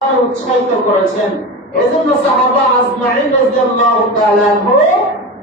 উৎসাহিত করেছেন। এজন্য সাহাবা আজমাইন রাদিয়াল্লাহু তাআলা আনহু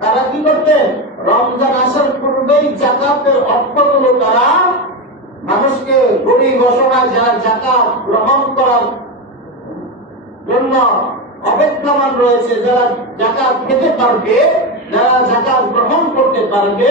তারা কি করতেন, রমজান আসার পূর্বেই যাকাতের অর্থগুলো তারা মানুষকে, গরিব অসহায় যারা যাকাত গ্রহণ করার জন্য অপেক্ষমান রয়েছে, যারা যাকাত খেতে পারবে, যারা যাকাত গ্রহণ করতে পারবে,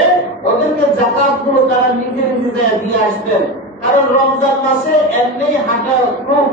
ওদেরকে যাকাত গুলো তারা নিজে নিজে দিয়ে আসতেন। কারণ রমজান মাসে এমনি হাঁটা খুব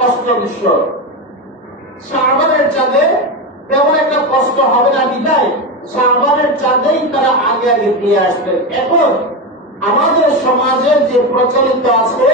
কষ্ট বিষয়। শাবানের চাঁদে তেমন একটা কষ্ট হবে না বিধায় শাবানের চাঁদেই তারা আগে আগে দিয়ে আসবেন। এখন আমাদের সমাজে যে প্রচলিত আছে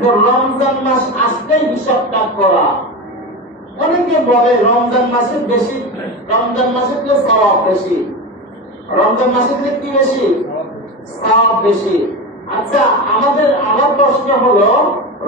যে রমজান মাস আসলেই হিসাবটা করা, অনেকে বলে রমজান মাসে বেশি, রমজান মাসে সওয়াব বেশি, রমজান মাসে কি বেশি, সওয়াব বেশি। আচ্ছা, আমার প্রশ্ন হলো,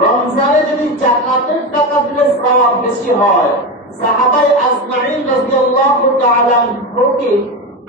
রমজানে যদি যাকাতের টাকা দিলে সওয়াব বেশি হয়, সাহাবায়ে আজমাইন রাদিয়াল্লাহু তাআলা আনহু কি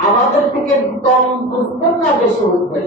আমাদের থেকে কম বুঝতেন না বেশি বুঝতেন?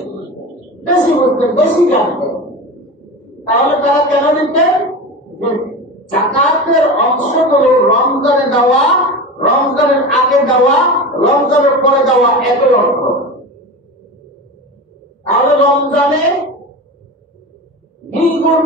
বেশি বুঝতেন, বেশি জানতেন। তাহলে তারা কেন দিতেন? যাকাতের অংশগুলো রমজানে দেওয়া, রমজানের আগে দেওয়া, রমজানের পরে দেওয়া একই অর্থ। তাহলে রমজানে দ্বিগুণ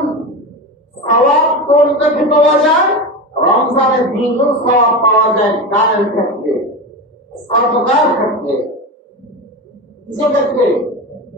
সওয়াব কোনটা পাওয়া যায়? রমজানে দ্বিগুণ সওয়াব পাওয়া যায় দানের ক্ষেত্রে, সাদকার ক্ষেত্রে। কিসের ক্ষেত্রে?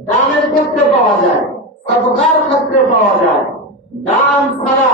দানের ক্ষেত্রে পাওয়া যায়, সাদকার ক্ষেত্রে পাওয়া যায়। দান ছাড়া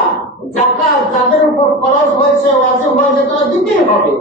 যাকাত যাদের উপর খরচ হয়েছে, ওয়াজিব হয়েছে, তারা দিতেই হবে।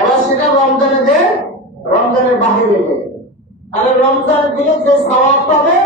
এবার সেটা রমজানে দেয়, রমজানের বাহিরে দেয়। তাহলে রমজানের দিলে যে সওয়াব পাবে,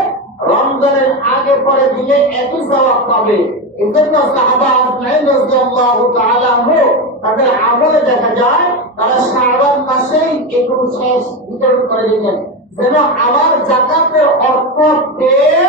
রমজানের আগে পরে দিলে একই সওয়াব পাবে। এজন্য সাহাবা আজমাইন রাদিয়াল্লাহু তাআলা আনহু তাদের আমলে দেখা যায় তারা শাবান মাসেই এগুলো শেষ বিতরণ করে দিতেন, যেন আমার যাকাতের অর্থ পেয়ে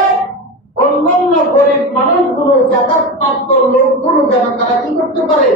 অন্যান্য গরিব মানুষগুলো, যাকাত প্রাপ্ত লোকগুলো যেন তারা কি করতে পারে,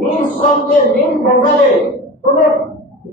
নিঃসন্দেহে নির্ভেজালে কোন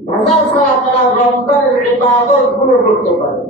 ভেজাল ছাড়া তারা রমজানের ইবাদত গুলো করতে পারে।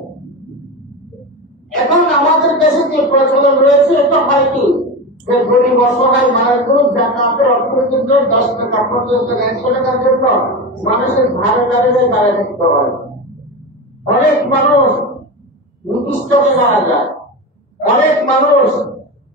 এখন আমাদের দেশে যে প্রচলন রয়েছে, এটা হয় কি যে গরিব অসহায় মানুষগুলো যাকাতের অর্থের জন্য 10 টাকা, 50 টাকা, 100 টাকার জন্য মানুষের ধারে দাঁড়িয়ে দাঁড়িয়ে থাকতে হয়। অনেক মানুষ নিকৃষ্টকে মারা যায়, অনেক মানুষ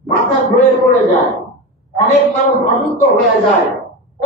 মাথা ঘুরে পড়ে যায়, অনেক মানুষ অসুস্থ হয়ে যায়।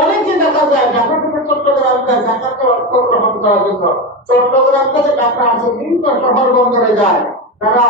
অনেকে দেখা যায় ঢাকা থেকে চট্টগ্রাম যায় যাকাতের অর্থ গ্রহণ করার জন্য। চট্টগ্রাম থেকে ঢাকা আসে, বিভিন্ন শহর বন্দরে যায়। তারা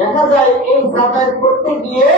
দেখা যায় এই যাতায়াত করতে গিয়ে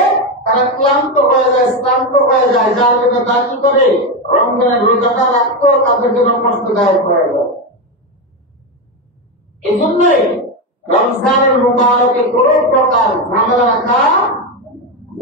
তারা ক্লান্ত হয়ে যায়, শ্রান্ত হয়ে যায়, যার জন্য তারা কি করে, রমজানের রোজাটা রাখতো তাদের জন্য কষ্টদায়ক হয়ে যায়। এই জন্যই রমজানের মুবারকে কোনো প্রকার ঝামেলা রাখা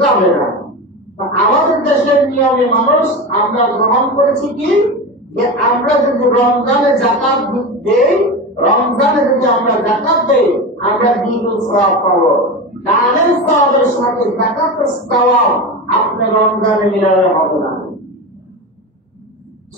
যাবে না। আমাদের দেশের নিয়মে মানুষ আমরা গ্রহণ করেছি কি, যে আমরা যদি রমজানে যাকাত দেই, রমজানে যদি আমরা যাকাত দেই, আমরা দ্বিগুণ সওয়াব পাবো। দানের সওয়াবের সাথে যাকাতের সওয়াব আপনি রমজানে মিলালে হবে না।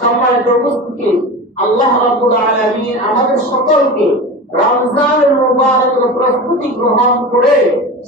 সম্মানিত উপস্থিতি, আল্লাহ রাব্বুল আলামিন আমাদের সকলকে রমজানের মুবারকের প্রস্তুতি গ্রহণ করে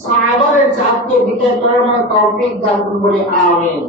শাবানের চাঁদকে বিজয় করার মতো তৌফিক দান করুন, বলি আমিন।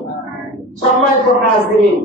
সম্মানিত হাজিরিন,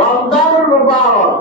রমজানুল মুবারক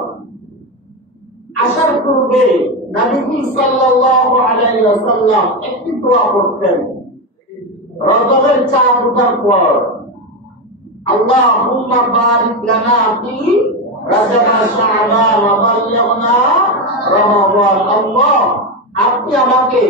আসার পূর্বে নবী সাল্লাল্লাহু আলাইহি ওয়াসাল্লাম একটি দোয়া করতেন। রজবের চাঁদ ওঠার পর, আল্লাহুম্মা বারিক লানা ফি রজব শাবান ওয়া বাল্লিগনা রমাদান। আল্লাহ, আপনি আমাকে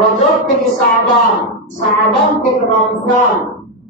রজব থেকে শাবান, শাবান থেকে রমজান,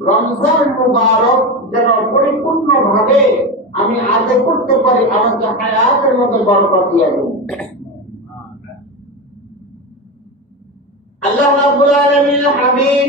রমজান মুবারক যেন পরিপূর্ণ ভাবে আমি আদায় করতে পারি, আমাকে হায়াতের মধ্যে বরকত দিয়ে দিন। আল্লাহ রাব্বুল আলামিন হাবিব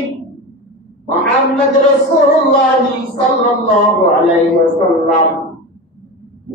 মুহাম্মদ রাসূলুল্লাহ সাল্লাল্লাহু আলাইহি ওয়াসাল্লাম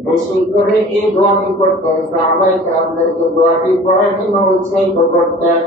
বেশি করে এই দোয়াটি করতেন। সাহাবায়ে কেরামদেরকে দোয়াটি পড়ার জন্য উৎসাহিত করতেন।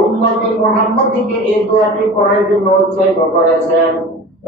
উম্মতে মুহাম্মাদীকে এই দোয়াটি পড়ার জন্য উৎসাহিত করেছেন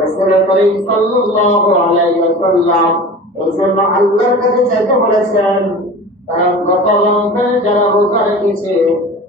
রাসূল করিম সাল্লাল্লাহু আলাইহি ওয়াসাল্লাম। এই জন্য আল্লাহর কাছে চাইতে বলেছেন, গত রমজানে যারা রোজা রেখেছে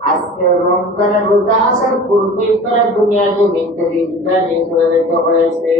আজকে রমজানের রোজা আসার পূর্বেই তারা দুনিয়াতে মৃত্যু বিদায় নিয়ে চলে যেতে হয়েছে।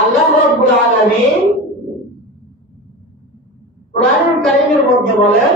আল্লাহ রাব্বুল আলামিন কোরআনুল কারীমের মধ্যে বলেন,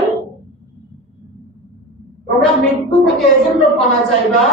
তোমরা মৃত্যু থেকে এজন্য পানা চাইবা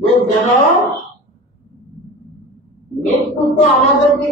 যে যেন মৃত্যু তো আমাদেরকে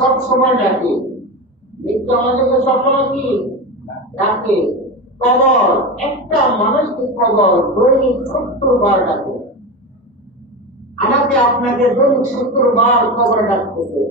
সব সময় ডাকে, মৃত্যু আমাদেরকে সবসময় কি ডাকে। কবর, একটা মানুষকে কবর দৈনিক 70 বার ডাকে। আমাকে আপনাকে দৈনিক 70 বার কবর ডাকতেছে।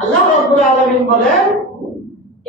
আল্লাহ রাব্বুল আলামিন বলেন,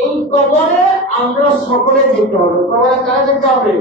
এই কবরে আমরা সকলে যেতে হবে। কবরে কারা যেতে হবে?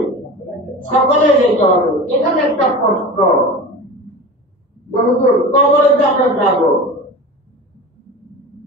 সকলে যেতে হবে। এখানে একটা প্রশ্ন, কবরে যে আমরা যাব,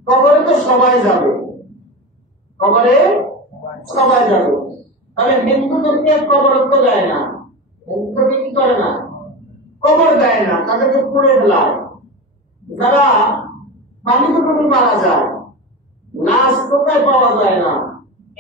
কবরে তো সবাই যাবে, কবরে সবাই যাবে। তাহলে হিন্দুদেরকে কবর তো দেয় না, হিন্দুদেরকে কি করে না? কবর দেয় না, তাদেরকে পুড়ে ফেলায়। যারা পানিতে ডুবে মারা যায়, লাশ কোথায় পাওয়া যায় না,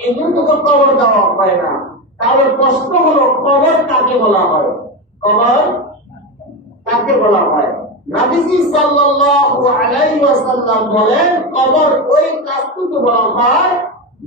এই জন্য তো কবর দেওয়া হয় না। তাহলে প্রশ্ন হলো, কবর কাকে বলা হয়? কবর কাকে বলা হয়? নবীজি সাল্লাল্লাহু আলাইহি ওয়াসাল্লাম বলেন, কবর ওই কাজটিকে বলা হয়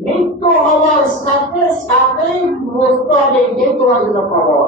মৃত্যু হওয়ার সাথে সাথেই বুঝতে হবে যে তোমার জন্য কবর।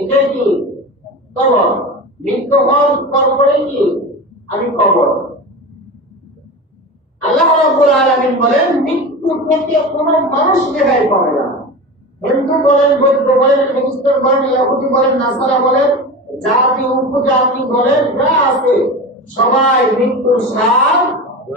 এটাই কি কবর? মৃত্যু হওয়ার পরে কি আমি কবর। আল্লাহ রাব্বুল আলামিন বলেন, মৃত্যু থেকে কোনো মানুষ রেহাই পাবে না। হিন্দু বলেন, বৌদ্ধ বলেন, খ্রিস্টান বলেন, ইহুদি বলেন, নাসারা বলেন, জাতি উপজাতি বলেন, যা আছে সবাই মৃত্যুর স্বাদ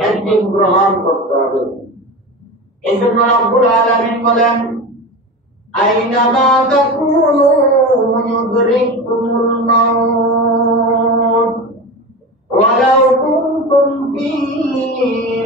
একদিন গ্রহণ করতে হবে। এই জন্য রাব্বুল আলামিন বলেন, আইনামা তাকুনু ইউদরিকুমুল মাউত ওয়ালাউ কুনতুম ফি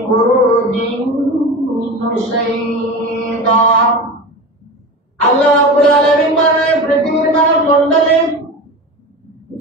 বুরুজিন মুশাইয়্যিদা। আল্লাহ রাব্বুল আলামিন বলেন, পৃথিবীর মানব মণ্ডলী,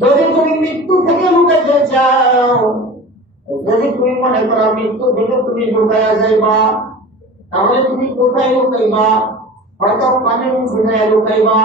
যদি তুমি মৃত্যু থেকে লুকাইতে চাও, যদি তুমি মনে করো মৃত্যু থেকে তুমি লুকাইয়া যাইবা, তাহলে তুমি কোথায় লুকাইবা? হয়তো পানির নিচে জায়গায় লুকাইবা।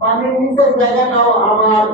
পানির নিচের জায়গা নাও আমার,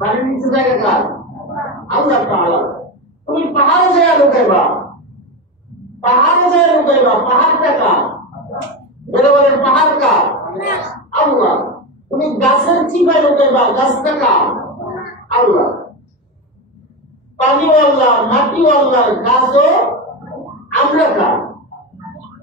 পানির নিচে জায়গা কার? আল্লাহ তাআলা। তুমি পাহাড়ে জায়গা লুকাইবা, পাহাড়ে জায়গা লুকাইবা। পাহাড়টা কার? বলে পাহাড় কার? আল্লাহ। তুমি গাছের চিপায় লুকাইবা, গাছটা কার? আল্লাহ। পানিও আল্লাহ, মাটিও আল্লাহ, গাছও আমরা কার?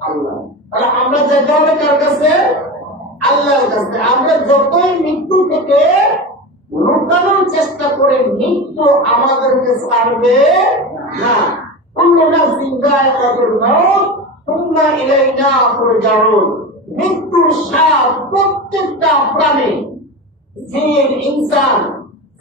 আল্লাহ। তাহলে আমরা যেতে হবে কার কাছে? আল্লাহর কাছে। আমরা যতই মৃত্যু থেকে লুকানোর চেষ্টা করে, মৃত্যু আমাদেরকে ছাড়বে না। কুল্লু নাফসিন যায়িকাতুল মাউত সুম্মা ইলাইনা তুরজাউন। মৃত্যুর স্বাদ প্রত্যেকটা প্রাণী, জিন, ইনসান,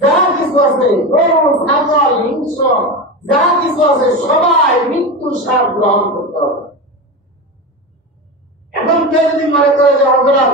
যা কিছু আছে, গরু, ছাগল, হিংস, যা কিছু আছে, সবাই মৃত্যুর স্বাদ গ্রহণ করতে হবে। এখন কেউ যদি মনে করে যে হযরত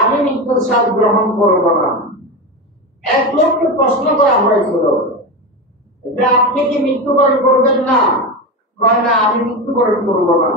আমি মৃত্যুর স্বাদ গ্রহণ করবো না, এক লোককে প্রশ্ন করা হয়েছিল যে আপনি কি মৃত্যুবরণ করবেন না? কয় না, আমি মৃত্যুবরণ করবো না।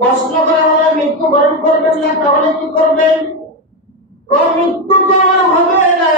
প্রশ্ন করা হলে মৃত্যুবরণ করবেন না, তাহলে কি করবেন? মৃত্যু তো আমার হবে না,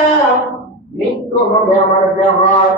মৃত্যু হবে আমার দেহর।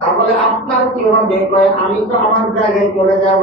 তাহলে আপনার কি হবে? আমি তো আমার জায়গায় চলে যাব।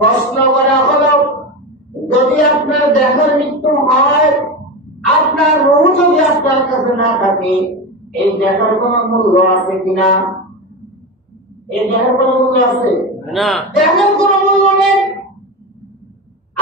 প্রশ্ন করা হলো, যদি আপনার দেহের মৃত্যু হয়, আপনার রূহ যদি আপনার কাছে না থাকে, এই দেহের কোন মূল্য আছে কিনা? এই দেহের কোন মূল্য আছে না, দেহের কোন মূল্য নেই।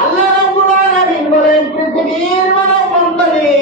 আল্লাহ রাব্বুল আলামিন বলেন, পৃথিবীর মানব মণ্ডলী,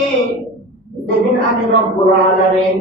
যেদিন আমি রব্বুল আলামিন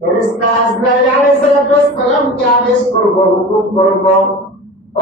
ফেরেশতা আজরাইল আলাইহিস সালামকে আদেশ করব, হুকুম করব,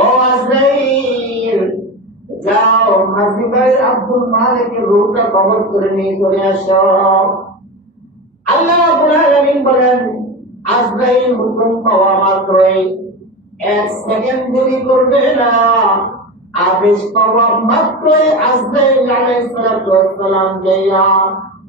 ও আজরাইল যাও হাজী ভাই আব্দুল মালিকের রূহটা কবজ করে নিয়ে চলে আসো। আল্লাহ রাব্বুল আলামিন বলেন, আজরাইল হুকুম পাওয়া মাত্রই 1 সেকেন্ড দেরি করবে না। আদেশ পাওয়া মাত্রই আজরাইল আলাইহিস সালাম যাইয়া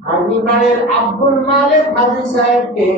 হাজী ভাইয়ের আব্দুল মালিক হাজী সাহেবকে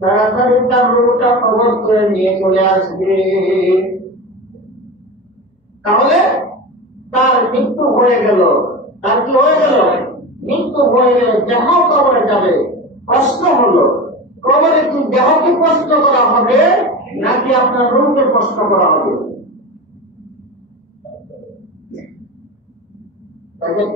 তাড়াতাড়ি তার রূহটা কবজ করে নিয়ে চলে আসবে। তাহলে তার মৃত্যু হয়ে গেল, তার কি হয়ে গেল? মৃত্যু হয়ে গেলে দেহ কবরে যাবে। প্রশ্ন হলো, কবরে কি দেহকে প্রশ্ন করা হবে নাকি আপনার রূহকে প্রশ্ন করা হবে?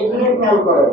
এগুলো খেয়াল করেন,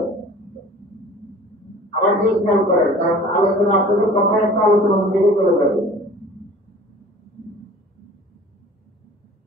আবার যে খেয়াল করেন, কারণ আলোচনা আপনাদের কথা একটা আলোচনা দেরি করে যাবে।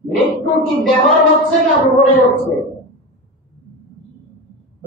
মৃত্যু কি দেহ হচ্ছে না রূহে হচ্ছে?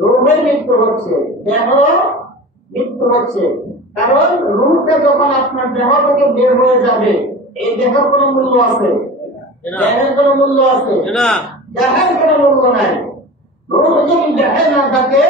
রূহের মৃত্যু হচ্ছে, দেহ মৃত্যু হচ্ছে। কারণ রূহটা যখন আপনার দেহ থেকে বের হয়ে যাবে, এই দেহের কোনো মূল্য আছে? দেহের কোনো মূল্য আছে? দেহের কোনো মূল্য নাই। রূহ যদি দেহে না থাকে,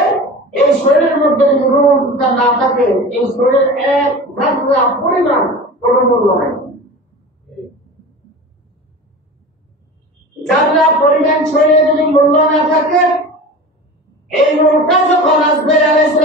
এই শরীরের মধ্যে যদি রূহটা না থাকে, এই শরীরের এক ধারণা পরিমাণ কোনো মূল্য নাই। যারা পরিমাণ শরীরে যদি মূল্য না থাকে, এই রূহটা যখন আসবে আলাইহিস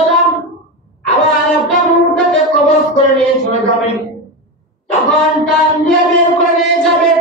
সালাম আবার আপনার রূহটাকে কবজ করে নিয়ে চলে যাবে। যখন টান দিয়ে বের করে নিয়ে যাবে,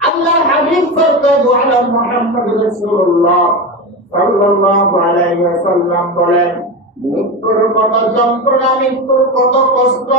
আল্লাহ হাবিব সাল্লাল্লাহু মুহাম্মদ রাসূলুল্লাহ সাল্লাল্লাহু আলাইহি ওয়াসাল্লাম বলেন, মৃত্যুর কত যন্ত্রণা, মৃত্যুর কত কষ্ট,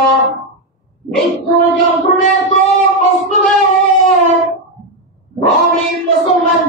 মৃত্যুর যন্ত্রণা এত কষ্টদায়ক। মুমিন মুসলমান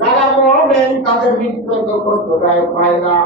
যারা মরবেন তাদের মৃত্যু এত কষ্টদায়ক হয় না,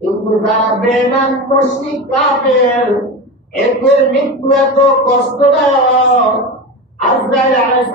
কিন্তু যারা বেঈমান মুশরিক কাফের এদের মৃত্যু এত কষ্টদায়ক। আজরাইল আলাইহিস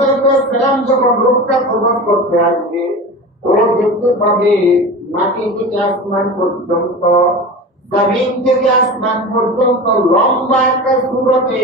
সালাম যখন রূহটা কবজ করতে আসবে, ও দেখতে পাবে মাটি থেকে আসমান পর্যন্ত, জমিন থেকে আসমান পর্যন্ত লম্বা একটা সুরতে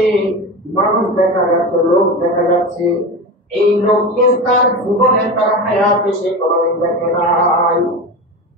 মানুষ দেখা যাচ্ছে, লোক দেখা যাচ্ছে। এই লোককে তার জীবনে তার হায়াতে সে কোনোদিন দেখে নাই।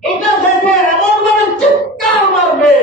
এটা দেখে এমন ভাবে চিৎকার মারবে,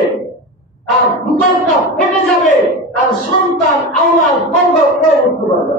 তার ভিতরটা ফেটে যাবে, তার সন্তান আওলাদ বন্ধ করে উঠতে পারবে।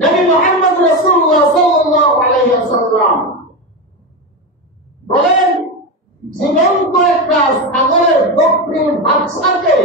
নবী মুহাম্মদ রাসূলুল্লাহ সাল্লাল্লাহু আলাইহি ওয়াসাল্লাম বলেন, জীবন্ত একটা ছাগলের বকরির বাচ্চাকে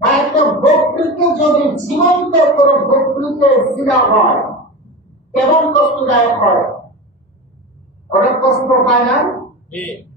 বা একটা বকরিকে যদি জীবন্ত কোন বকরিকে ছিঁড়া হয়, কেমন কষ্টদায়ক হয়? অনেক কষ্ট পায় না?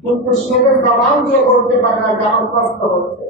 কিন্তু সেটা জবান দিয়ে বলতে পারে না যেমন কষ্ট হচ্ছে।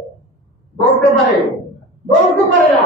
বলতে পারে? বলতে পারে না।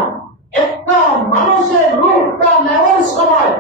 একটা মানুষের রূহটা নেওয়ার সময়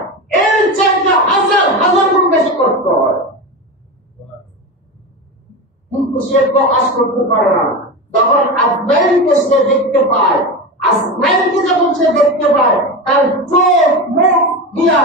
এর চাইতে হাজার হাজার গুণ বেশি কষ্ট হয়, কিন্তু সে প্রকাশ করতে পারে না। যখন আজরাইলকে সে দেখতে পায়, আজরাইলকে যখন সে দেখতে পায়, তার চোখ মুখ দিয়া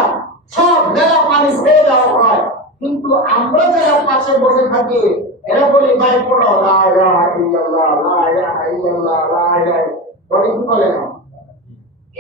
সব ভেলা পানি ছেড়ে দেওয়া হয়। কিন্তু আমরা যারা পাশে বসে থাকি, এরা বলি ভাই পড়ো লা ইলাহা ইল্লাল্লাহ, লা ইলাহা ইল্লাল্লাহ, লা ইলাহা, বলে কি বলে না?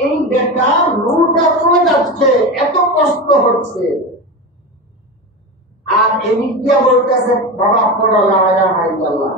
এই বেটা রূহটা চলে যাচ্ছে, এত কষ্ট হচ্ছে, আর এদিক দিয়ে বলতেছে বাবা পড়ো লা ইলাহা ইল্লাল্লাহ।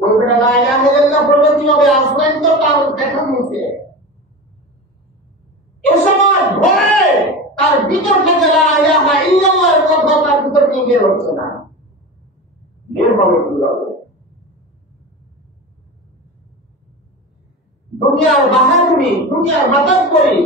ওই বেটা লা ইলাহা ইল্লাল্লাহ বললে কি হবে? আসলেন তো তার দেখা নিছে। এ সময় ভয়ে তার ভিতর থেকে লা ইলাহা ইল্লাল্লাহর কথা তার ভিতর থেকে বের হচ্ছে না। বের হবে কিভাবে? দুনিয়ার বাহাদুরি, দুনিয়ার মাতাব্বরি,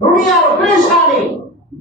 দুনিয়ার পেরেশানি,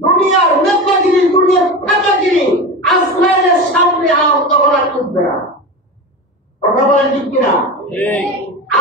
দুনিয়ার নেতাগিরি, দুনিয়ার নেতাগিরি আজরাইলের সামনে তখন আর উঠবে না। কথা বলেন ঠিক কিনা?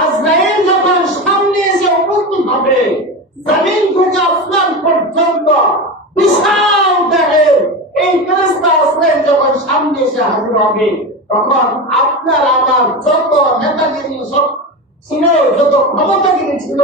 আজরাইল যখন সামনে এসে উপস্থিত হবে, জমিন থেকে আসমান পর্যন্ত বিশাল দেহের এই ফেরেশতা আজরাইল যখন সামনে এসে হাজির হবে, তখন আপনার আমার যত নেতাগিরি সব ছিল, যত ক্ষমতাগিরি ছিল,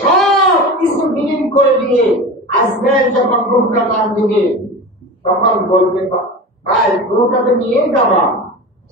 সব কিছু বিলীন করে দিয়ে আজরাইল যখন রূহটা টান দিবে, তখন বলবে ভাই রূহটাকে নিয়ে যাবা,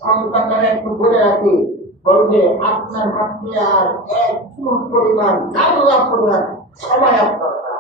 সন্তানটা একটু বলে রাখি, বলবে আপনার হাতে আর এক চুল পরিমাণ, জানলা পরিমাণ সময় আপনার না,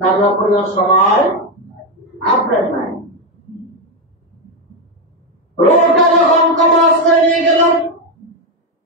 জানলা পরিমাণ সময় আপনার নাই। রোটা যখন কবজ করে নিয়ে গেল,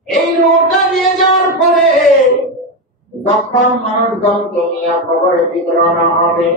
এই রোটা নিয়ে যাওয়ার পরে যখন মানুষজনকে নিয়ে কবরের দিকে রওনা হবে,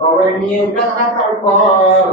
কবরে নিয়ে রাখার পর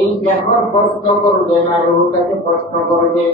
এই দেহ প্রশ্ন করবে না, রূহটাকে প্রশ্ন করবে।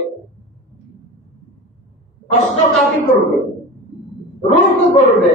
প্রশ্ন কাকে করবে? রূহকে করবে।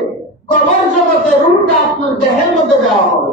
কবর জগতে রূপটা আপনার দেহের মধ্যে দেওয়া হবে।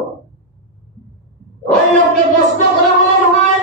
ওই লোককে প্রশ্ন করা হলো, ভাই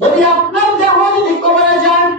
যদি আপনার দেহ যদি কবরে যায়,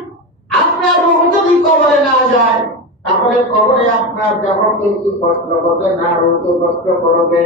আপনার রূহ যদি কবরে না যায়, তাহলে কবরে আপনার দেহকে কি কষ্ট করবে না রূহকে কষ্ট করবে?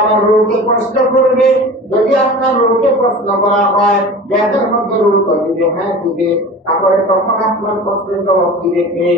আমার রূহকে কষ্ট করবে। যদি আপনার রূহকে প্রশ্ন করা হয় দেহের মধ্যে রূহ দিবে, হ্যাঁ দিবে, তারপরে তখন আপনার প্রশ্নের জবাব দিবে কে?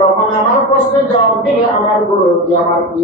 তখন আমার প্রশ্নের জবাব দিবে আমার গুরু, কি আমার কি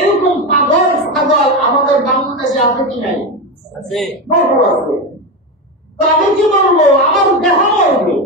এরকম পাগল পাগল আমাদের বাংলাদেশে আছে কি নাই? আছে। তো আমি কি বলবো, আমার দেহ মরবে।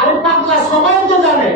আরে পাগলা সবাই তো জানে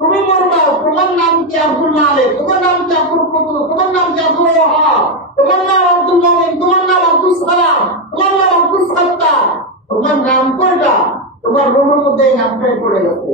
তুমি মরবা। তোমার নাম কি আব্দুল মালিক, তোমার নাম কি আব্দুল কুতুব, তোমার নাম কি আব্দুল ওয়াহাব, তোমার নাম আব্দুল মুমিন, তোমার নাম আব্দুল সালাম, তোমার নাম আব্দুল সাত্তার, তোমার নাম কোনটা? তোমার রুমের মধ্যে এই নামটাই পড়ে গেছে,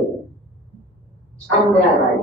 সামনে আগাই।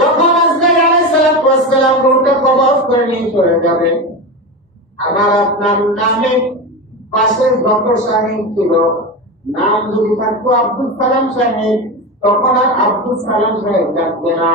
যখন আজরাইল আলাইহিস সালাম রূহটা কবজ করে নিয়ে চলে যাবে, আমার আপনার নামে পাশে যত সাহেব ছিল, নাম যদি থাকতো আব্দুল সালাম সাহেব, তখন আর আব্দুল সালাম সাহেব ডাকবে না,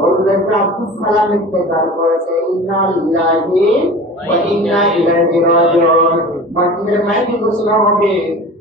বলবে যে আব্দুল সালাম ইন্তেকাল করেছে, ইন্না লিল্লাহি ওয়া ইন্না ইলাইহি রাজিউন। মসজিদের মাইকে ঘোষণা হবে,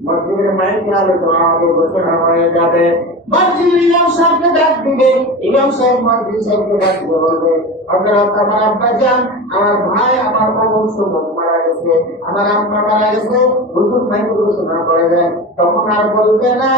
মসজিদের মাইকে আলোচনা হবে, ঘোষণা হয়ে যাবে। মসজিদের ইমাম সাহেবকে ডাক দিবে, ইমাম সাহেব মসজিদ সাহেবকে ডাক দিয়ে বলবে, হযরত আমার আব্বাজান, আমার ভাই, আমার অমুক সমুক মারা গেছে, আমার আম্মা মারা গেছে, হুজুর মাইকে ঘোষণা করে দেন। তখন আর বলবে না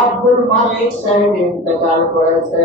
আব্দুল মালিক সাহেব ইন্তেকাল করেছে,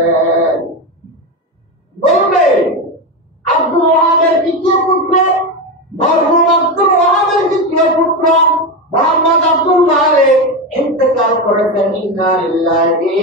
বলবে আব্দুল ওয়াহাবের দ্বিতীয় পুত্র, মরহুম আব্দুল ওয়াহাবের দ্বিতীয় পুত্র মোহাম্মদ আব্দুল মালিক ইন্তেকাল করেছেন, ইন্না লিল্লাহি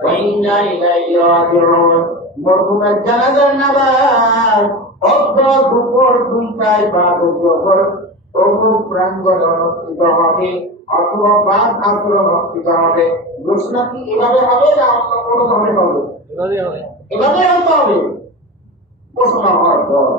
ওয়া ইন্না ইলাইহি রাজিউন। মরহুমের জানাজার নামাজ অদ্র দুপুর 2টায় বা দুপুর অমুক প্রাঙ্গণে অনুষ্ঠিত হবে, অথবা বাদ আসর অনুষ্ঠিত হবে। ঘোষণা কি এভাবে হবে না অন্য কোনো ভাবে হবে? এভাবে হবে। ঘোষণা হওয়ার পর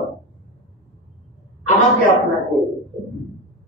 আমাকে আপনাকে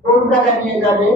কোন জায়গায় নিয়ে যাবে?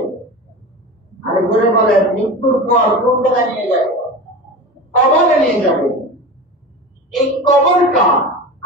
আরে ঘুরে বলেন, মৃত্যুর পর কোন জায়গায় নিয়ে যাবে? কবরে নিয়ে যাবে। এই কবরটা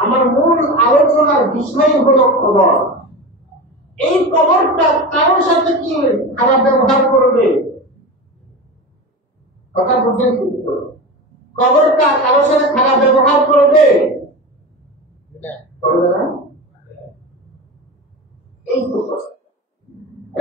আমার মূল আলোচনার বিষয় হলো কবর। এই কবরটা কারোর সাথে কি খারাপ ব্যবহার করবে? কথা বুঝে কিন্তু কবরটা কারোর সাথে খারাপ ব্যবহার করবে না? এই তো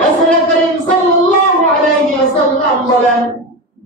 রাসূল করিম সাল্লাল্লাহু আলাইহি ওয়াসাল্লাম বলেন,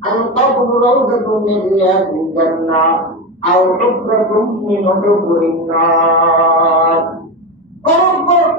আল কবরু রাউযাতুম মিন রিয়াদিল জান্নাহ আও হুফরাতুম মিন হুফুরিন নার।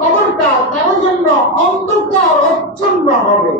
কবরটা কারোর জন্য অন্ধকার আচ্ছন্ন হবে,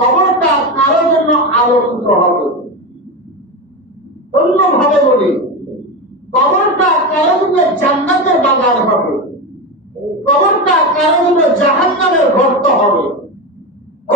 কবরটা কারোর জন্য আলোকিত হবে। অন্যভাবে বলি, কবরটা কারোর জন্য জান্নাতের বাগান হবে, কবরটা কারোর জন্য জাহান্নামের গর্ত হবে।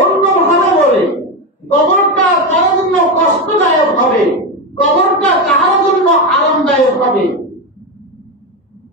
অন্যভাবে বলি, কবরটা কারোর জন্য কষ্টদায়ক হবে, কবরটা কারোর জন্য আরামদায়ক হবে।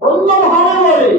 অন্যভাবে বলি,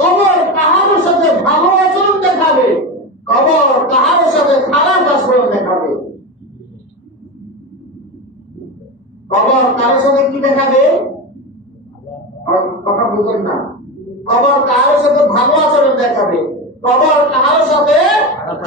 কবর কাহারোর সাথে ভালো আচরণ দেখাবে, কবর কাহারোর সাথে খারাপ আচরণ দেখাবে। কবর কারোর সাথে কি দেখাবে? কথা বুঝেন না। কবর কারোর সাথে ভালো আচরণ দেখাবে, কবর কারোর সাথে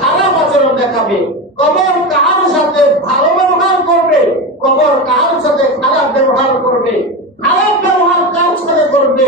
খারাপ আচরণ দেখাবে। কবর কারোর সাথে ভালো ব্যবহার করবে, কবর কারোর সাথে খারাপ ব্যবহার করবে। খারাপ ব্যবহার কার সাথে করবে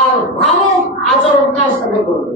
আর ভালো আচরণ কার সাথে করবে?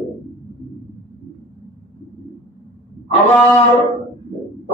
আবার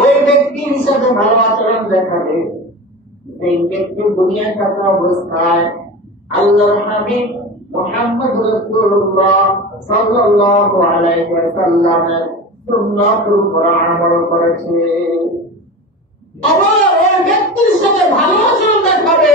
ওই ব্যক্তির সাথে ভালো আচরণ দেখাবে সেই ব্যক্তি দুনিয়ায় থাকা অবস্থায় আল্লাহর হাবিব মুহাম্মদ রাসূলুল্লাহ সাল্লাল্লাহু আলাইহি ওয়াসাল্লামের সুন্নাতের উপর আমল করেছে। আবার ওই ব্যক্তির সাথে ভালো আচরণ দেখাবে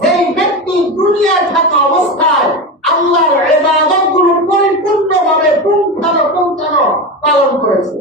সেই ব্যক্তি দুনিয়ায় থাকা অবস্থায় আল্লাহর ইবাদতগুলো পরিপূর্ণভাবে পুঙ্খানুপুঙ্খানু পালন করেছে।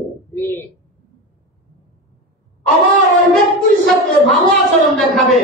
আবার ওই ব্যক্তির সাথে ভালো আচরণ দেখাবে,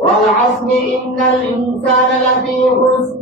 ওয়াল আসরি ইন্নাল ইনসানা লাফী খুসর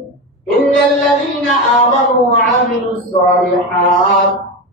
ইল্লাল্লাযীনা আমানু ওয়া আমিলুস সালিহাত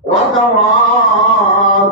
وتواصوا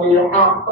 بالحق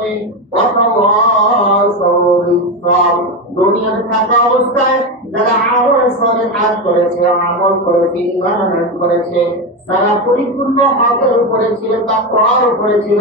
وتواصوا بالصبر। দুনিয়াতে থাকা অবস্থায় যারা আমল সালেহাত করেছে, আমল করেছে, ঈমান করেছে, যারা পরিপূর্ণ হকের উপরে ছিল, তাকওয়ার উপরে ছিল,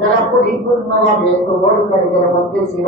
যারা পরিপূর্ণভাবে সবরকারীদের মধ্যে ছিল,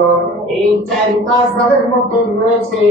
এই চার কাজ যাদের মধ্যে রয়েছে,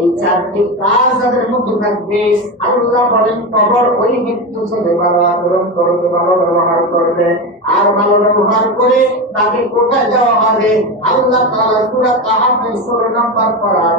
এই চারটি কাজ যাদের মধ্যে থাকবে, আল্লাহ বলেন কবর ওই ব্যক্তি ছেলে ভালো আচরণ করবে, ভালো ব্যবহার করবে, আর ভালো ব্যবহার করে তাকে কোথায় দেওয়া হবে? আল্লাহ তাআলা সূরা কাহাফের 16 নম্বর পারার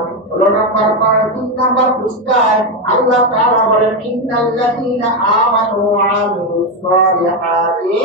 3 নম্বর পৃষ্ঠায় আল্লাহ তাআলা বলেন ইন্নাল্লাযীনা আমানু ওয়া আমিলুস সালিহাতি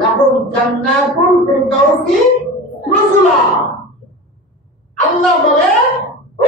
লাহুম জান্নাতুল ফিরদাউসি নুজুলা। আল্লাহ বলে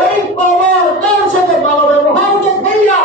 ওই কবর তার সাথে ভালো ব্যবহার দেখাইয়া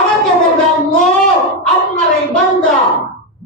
আমাকে বলবে আল্লাহ আপনার এই বান্দা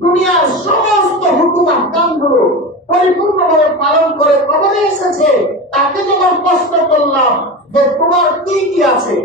দুনিয়ার সমস্ত হুকুম আহকামগুলো পরিপূর্ণভাবে পালন করে কবরে এসেছে, তাকে যখন প্রশ্ন করলাম যে তোমার কি কি আছে,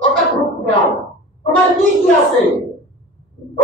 কথা খুব খেয়াল, তোমার কি কি আছে,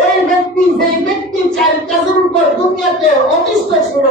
ওই ব্যক্তি যেই ব্যক্তি 4 কাজের উপর দুনিয়াতে অতিষ্ঠ ছিল,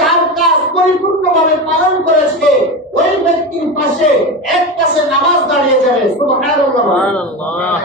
4 কাজ পরিপূর্ণভাবে পালন করেছে, ওই ব্যক্তির পাশে এক পাশে নামাজ দাঁড়িয়ে যাবে, সুবহানাল্লাহ,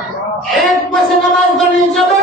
এক পাশে নামাজ দাঁড়িয়ে যাবে,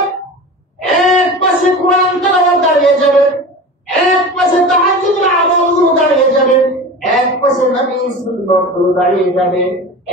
এক পাশে কোরআন তেলাওয়াত দাঁড়িয়ে যাবে, এক পাশে তাহাজ্জুদের আমলগুলো দাঁড়িয়ে যাবে, এক পাশে নবীর সুন্নাতগুলো দাঁড়িয়ে যাবে,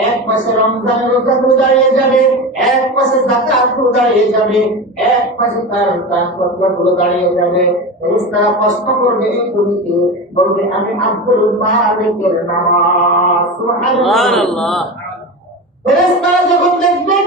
এক পাশে রমজানের রোজাগুলো দাঁড়িয়ে যাবে, এক পাশে যাকাতগুলো দাঁড়িয়ে যাবে, এক পাশে তার তাকওয়াগুলো দাঁড়িয়ে যাবে। ফেরেশতারা প্রশ্ন করবে তুমি কে? বলবে আমি আব্দুল মালিকের নামাজ। সুবহানাল্লাহ। ফেরেশতারা যখন দেখবেন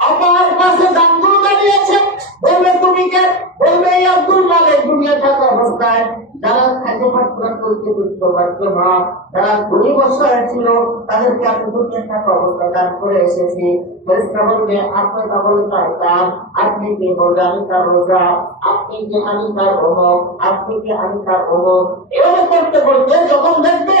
আমার পাশে জানগুলো দাঁড়িয়েছে, বলবে তুমি কে? বলবে এই আব্দুল মালিক দুনিয়া থাকা অবস্থায় যারা খাদ্য পাত্রা করতে বুঝতে পারত না, যারা 2 বছর ছিল, তাদেরকে আমি দুনিয়া থাকা অবস্থায় দান করে এসেছি। ফেরেশতা বলবে আপনি তা বলে তার কাজ, আপনি কি? বলবে আমি তার রোজা, আপনি কি? আমি তার অমুক, আপনি কি? আমি তার অমুক। এভাবে করতে করতে যখন দেখবে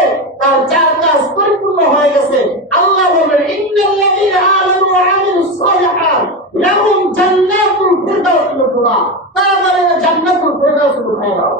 তার 4 কাজ পরিপূর্ণ হয়ে গেছে, আল্লাহ বলবেন ইন্নাল্লাযীনা আমানু ওয়া আমিলুস সালিহাত লাহুম জান্নাতুল ফিরদাউসি নুজুলা। তারা বলে জান্নাতুল ফিরদাউসি উঠায় দাও।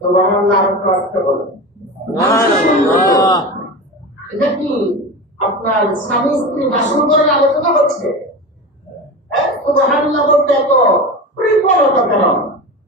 সুবহানাল্লাহ। সুবহানাল্লাহ। এটা কি আপনার স্বামী স্ত্রী বাসন করে আলোচনা হচ্ছে? সুবহানাল্লাহ বলতে এত পরিপূর্ণতা কেন?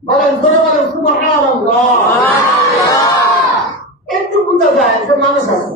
বলেন ধরে বলেন সুবহানাল্লাহ। একটু বুঝা যায় যে মানুষ আছে।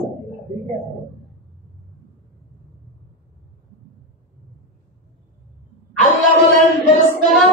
আল্লাহ বলেন ফেরেশতারা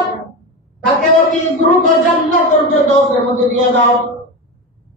তাকে অতি দ্রুত জান্নাতের ফেরদাউসের মধ্যে দিয়ে দাও।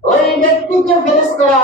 ওই ব্যক্তিকে ফেরেশতারা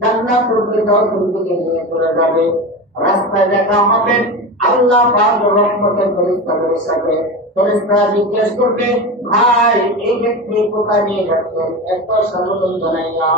জান্নাতের ফেরদাউসের দিকে নিয়ে চলে যাবে। রাস্তায় দেখা হবে আল্লাহ পাক রহমতের ফেরেশতাদের সাথে। ফেরেশতারা জিজ্ঞেস করবে ভাই এই ব্যক্তি কোথায় নিয়ে যাচ্ছেন? এত স্বাগতম জানাইয়া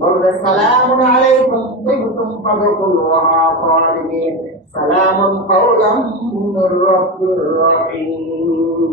বলবে সালামুন আলাইকুম তিবতুম ফাদখুলুহা খালিদিন সালামুন কাওলাম মির রাব্বির রহিম।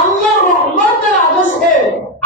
আল্লাহর রহমতের আদেশে,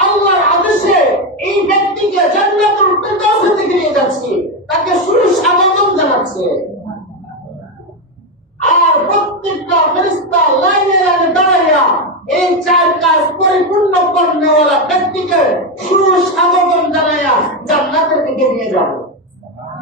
আল্লাহর আদেশে এই ব্যক্তিকে জান্নাতুল ফিরদাউসের দিকে নিয়ে যাচ্ছি, তাকে সুস্বাগতম জানাচ্ছে। আর প্রত্যেকটা ফেরেশতা লাইনে লাইনে দাঁড়াইয়া এই 4 কাজ পরিপূর্ণ করনেওয়ালা ব্যক্তিকে সুস্বাগতম জানাইয়া জান্নাতের দিকে নিয়ে যাবে।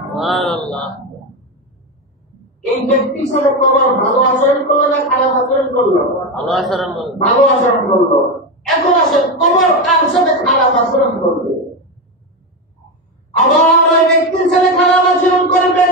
সুবহানাল্লাহ। এই ব্যক্তি সাথে কবর ভালো আচরণ করলো না খারাপ আচরণ করলো? ভালো আচরণ করলো। ভালো আচরণ করলো। এখন আসে কবর কার সাথে খারাপ আচরণ করবে? আবার ওই ব্যক্তির সাথে খারাপ আচরণ করবে।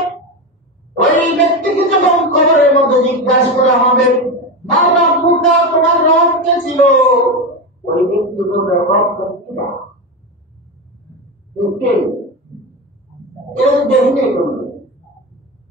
ওই ব্যক্তিকে যখন কবরের মধ্যে জিজ্ঞাসা করা হবে বাবা মুখা তোমার রব কে ছিল? ওই ব্যক্তি বলবে রব কিনা কে? এর দেহিনে করবে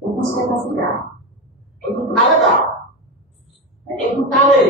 একটু সেটা একটু খালেদা, একটু কালে,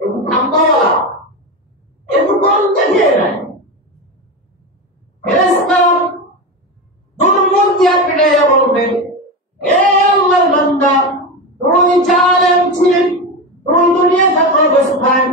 একটু খাম্বাওয়ালা, একটু কম দেখে নেয়। ফেরেশতা দুর্মুখ দিয়া পিড়াইয়া বলবে এ আল্লাহর বান্দা তুমি জালেম ছিলেন, তুমি দুনিয়া থাকা অবস্থায়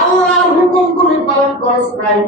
আল্লাহর হুকুমগুলি পালন করিস নাই,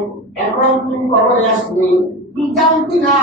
এখন তুমি কবরে আসলি কি জানতি না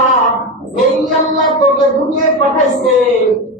যেই আল্লাহ তোকে দুনিয়ায় পাঠাইছে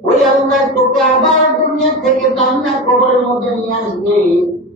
ওই আল্লাহ তোকে আবার দুনিয়া থেকে জান্নাত কবরের মধ্যে নিয়ে আসবে,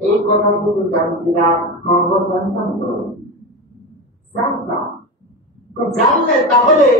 এই কথা কিন্তু জানতি না? জানতাম তো, জানতাম তো, জানলে তাহলে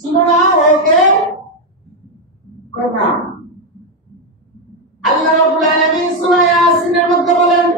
ছিল না ওকে না। আল্লাহ রাব্বুল আলামিন সূরা ইয়াসিনের মধ্যে বলেন,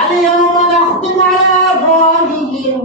আল-ইয়াওমা নাখতিমু আলা আফওয়াহিহিম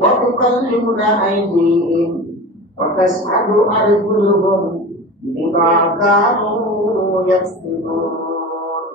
ওয়া তুকাল্লিমুনা আইদিহিম ওয়া তাশহাদু আরজুলুহুম বিমা কানু ইয়াকসিবুন।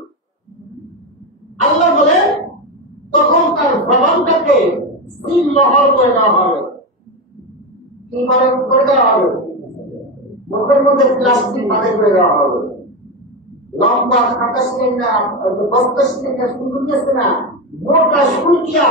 আল্লাহ বলেন তখন তার জবানটাকে সিল মোহর করে দেওয়া হবে। কি করে দেওয়া হবে? মুখের মধ্যে প্লাস্টিক বাঁধে করে দেওয়া হবে। লম্বা খাতা সিলিং না, বস্তা সিলিং না, সুন্দর আছে না, মোটা সুলকিয়া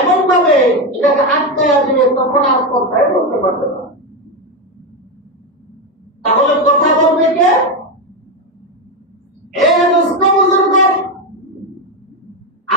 এমন ভাবে এটাকে আটকায়া দিলে তখন আর কথাই বলতে পারবে না। তাহলে কথা বলবে কে?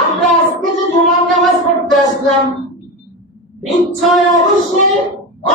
আমরা আজকে যে জুমার নামাজ পড়তে আসলাম, নিশ্চয় অবশ্যই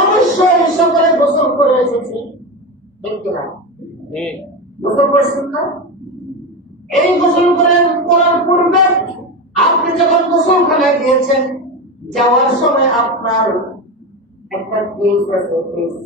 অবশ্যই সকলে গোসল করে এসেছি, দেখতে না? গোসল করেছেন না? এই গোসল করার পূর্বে আপনি যখন গোসলখানায় গিয়েছেন, যাওয়ার সময় আপনার একটা কেস আছে, কেস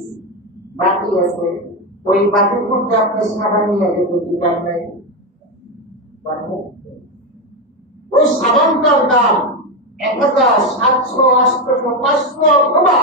বাটি আছে, ওই বাটির মধ্যে আপনি সাবান নিয়ে গেছেন, দোকান নাই, ওই সাবানটার দাম 1000, 700, 800, 500 অথবা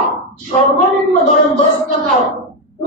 সর্বনিম্ন ধরেন 10 টাকার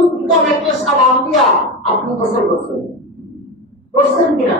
উত্তম একটা সাবান দিয়া আপনি গোসল করছেন, করছেন কিনা?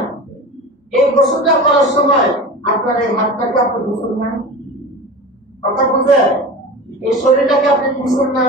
এই গোসলটা করার সময় আপনার এই হাতটাকে আপনি ধুছেন না? কথা বুঝলেন? এই শরীরটাকে আপনি ধুছেন না?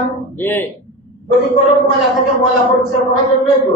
যদি কোনো ময়লা থাকে ময়লা পরিষ্কার করার জন্যই তো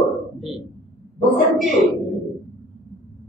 ধুছেন কি?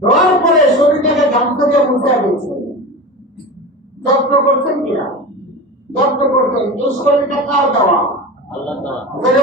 ধোয়ার পরে শরীরটাকে গামছা দিয়ে মুছে দিয়েছেন, যত্ন করছেন কিনা? যত্ন করছেন। এই শরীরটা কার দেওয়া? আল্লাহ দেওয়া।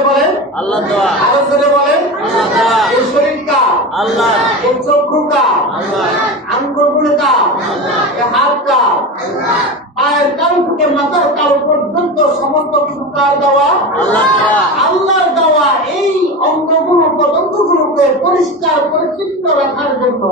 বলেন আল্লাহ দেওয়া। আরো জোরে বলেন আল্লাহ দেওয়া। এই শরীর কার? আল্লাহ। এই চক্ষু কার? আল্লাহ। আঙ্গুলগুলো কার? আল্লাহ। এই হাত কার? আল্লাহ। পায়ের কাল থেকে মাথার কাল পর্যন্ত সমস্ত কিছু কার দেওয়া? আল্লাহ দেওয়া। আল্লাহর দেওয়া। এই অঙ্গগুলো পতঙ্গগুলোকে পরিষ্কার পরিচ্ছন্ন রাখার জন্য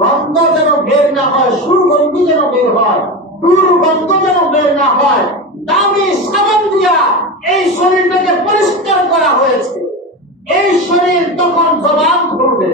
গন্ধ যেন বের না হয়, সুগন্ধি যেন বের হয়, দুর্গন্ধ যেন বের না হয়, দামি সাবান দিয়া এই শরীরটাকে পরিষ্কার করা হয়েছে। এই শরীর তখন জবান খুলবে।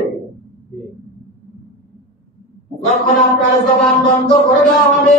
যখন আপনার জবান বন্ধ করে দেওয়া হবে,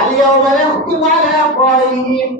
আল-ইয়াওমা নাখতিমু আলা আফওয়াহিহিম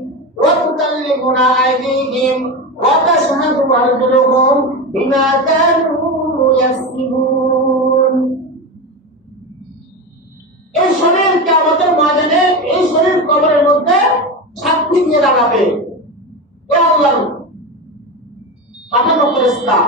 ওয়া তুকাল্লিমুনা আইদিহিম ওয়া তাশহাদু আরজুলুহুম বিমা কানু ইয়াকসিবুন। এই শরীরকে আমাদের ময়দানে, এই শরীর কবরের মধ্যে সাক্ষী দিয়ে দাঁড়াবে। আল্লাহ পাঠানো ফেরেশতা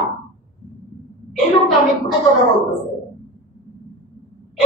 এই লোকটা মিথ্যা কথা বলতেছে।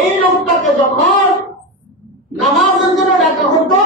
এই লোকটাকে যখন নামাজের জন্য ডাকা হতো,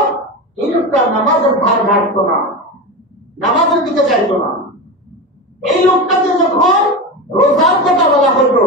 এই লোকটা নামাজের ধার ধারতো না, নামাজের দিকে চাইতো না। এই লোকটাকে যখন রোজার কথা বলা হতো,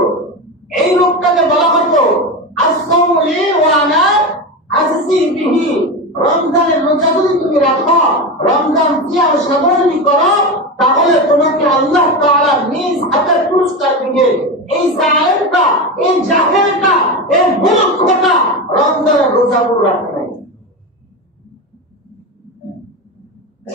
এই লোকটাকে বলা হতো আসসাউলি ওয়া আনা আসি বিহি, রমজানের রোজা যদি তুমি রাখো, রমজান সিয়াম সাধনা করো, তাহলে তোমাকে আল্লাহ তাআলা নিজ হাতে পুরস্কার দিবে। এই জায়েরটা, এই জাহেলটা, এই মূর্খটা রমজানের রোজাগুলো রাখে নাই।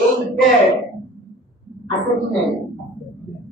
এই পেট আছে কি নেই?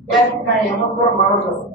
পেট নাই এমন কোনো মানুষ আছে?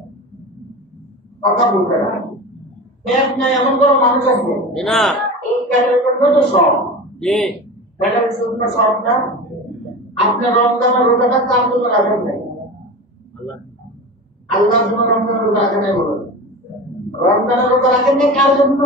কথা বলতে না। পেট নাই এমন কোনো মানুষ আছে না? এই পেটের জন্য তো সব। জি, পেটের জন্য সব না। আপনি রমজানের রোজাটা কার জন্য রাখেন নাই? আল্লাহ। আল্লাহর জন্য রমজানের রোজা রাখেন নাই বলুন। রমজানের রোজা রাখেন নাই কার জন্য?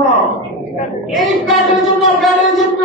এই পেটের জন্য, পেটের জন্য।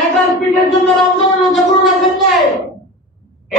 এটার পিঠের জন্য রমজানের রোজাগুলো রাখেন নাই।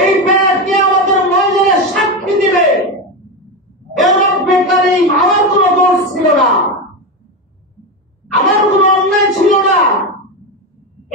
এই পেটকে আমাদের ময়দানে সাক্ষী দিবে, আমার কোনো দোষ ছিল না, আমার কোনো অন্যায় ছিল না।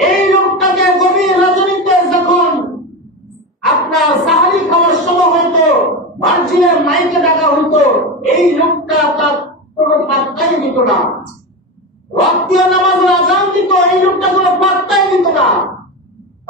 এই লোকটাকে গভীর রজনীতে যখন আপনার সাহারি খাওয়ার সময় হইতো, মার্জিনের মাইকে ডাকা হইতো, এই লোকটা তার কোনো পাত্তাই দিত না। ওয়াক্তীয় নামাজের আযান দিত, এই লোকটা কোনো পাত্তাই দিত না।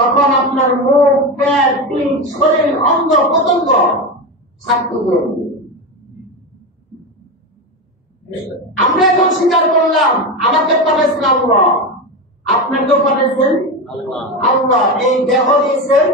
তখন আপনার মুখ, পেট, পিঠ, শরীর, অঙ্গ প্রত্যঙ্গ সাক্ষী দিয়ে দিবে। আমরা এখন স্বীকার করলাম আমাকে পাঠাইছেন আল্লাহ, আপনাকেও পাঠাইছেন আল্লাহ, এই দেহ দিয়েছেন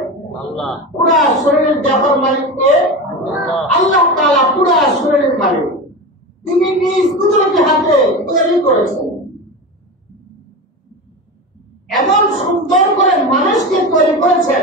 আল্লাহ, পুরা শরীরের দেহর মালিককে আল্লাহ তাআলা, পুরা শরীরের মালিক। তিনি নিজ কুদরতি হাতে তৈরি করেছেন, এমন সুন্দর করে মানুষকে তৈরি করেছেন,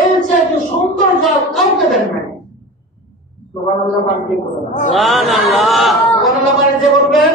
এর চাইতে সুন্দর যা কাউকে দেন নাই। সুবহানাল্লাহ, সুবহানাল্লাহ, সুবহানাল্লাহ বাড়িতে বলবেন,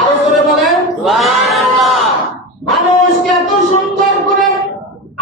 আরো জোরে বলেন সুবহানাল্লাহ। মানুষকে এত সুন্দর করে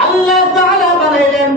আল্লাহ তাআলা বানাইলেন।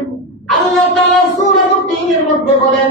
আল্লাহ তাআলা সূরা তিনের মধ্যে বলেন,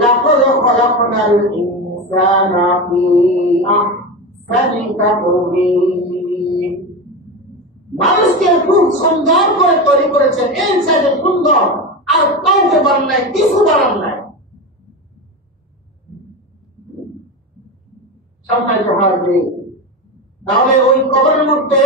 লাকাদ খালাকনাল ইনসানা ফি আহসানি তাকওয়িম। মানুষকে খুব সুন্দর করে তৈরি করেছেন, এর চাইতে সুন্দর আর কাউকে বানান নাই, কিছু বানান নাই। তাহলে ওই কবরের মধ্যে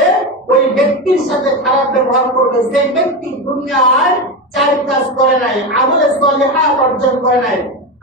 ওই ব্যক্তির সাথে খারাপ ব্যবহার করবে যে ব্যক্তি দুনিয়ায় 4 কাজ করে নাই, আমলে সালিহাত অর্জন করে নাই।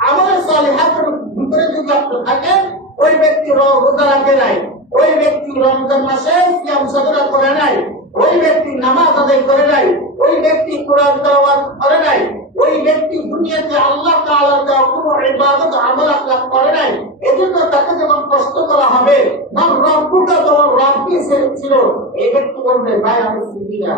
আমলে সালিহাতের ভিতরে যদি আপনি থাকেন, ওই ব্যক্তি রোজা রাখে নাই, ওই ব্যক্তি রমজান মাসে সিয়াম সাধনা করে নাই, ওই ব্যক্তি নামাজ আদায় করে নাই, ওই ব্যক্তি কোরআন তেলাওয়াত করে নাই, ওই ব্যক্তি দুনিয়াতে আল্লাহ তাআলার দেওয়া কোনো ইবাদত আমল আখলাক করে নাই। এজন্য তাকে যখন প্রশ্ন করা হবে, মান রব্বুকা, তোমার রব কি ছিল, এই ব্যক্তি বলবে, ভাই আমি চিনি না,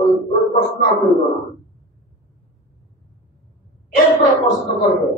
ওই প্রশ্ন করব না। এরপর প্রশ্ন করবে,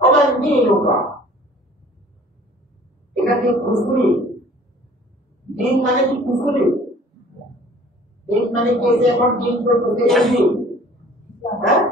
আমার দীনুকা, এটা কি খুশি? দিন মানে কি খুশি? দিন মানে কি যে এখন দিন করতে এসেছি? হ্যাঁ,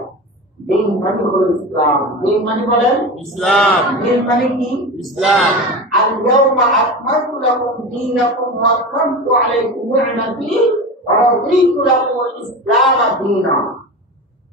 দিন মানে হলো ইসলাম। দিন মানে বলেন ইসলাম। দিন মানে কি? ইসলাম। আল ইয়াউমা আকমালতু লাকুম দীনাকুম ওয়া আতমামতু আলাইকুম নি'মাতি ওয়া রাদিতু লাকুমুল ইসলাম দীনা।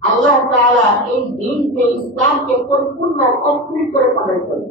আল্লাহ তাআলা এই দিনকে, ইসলামকে পরিপূর্ণ কমপ্লিট করে পাঠিয়েছেন।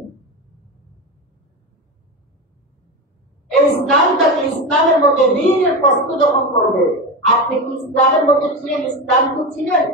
এই ইসলামটাকে, ইসলামের মধ্যে দিনের প্রশ্ন যখন করবে, আপনি কি ইসলামের মধ্যে ছিলেন? ইসলামকে ছিলেন?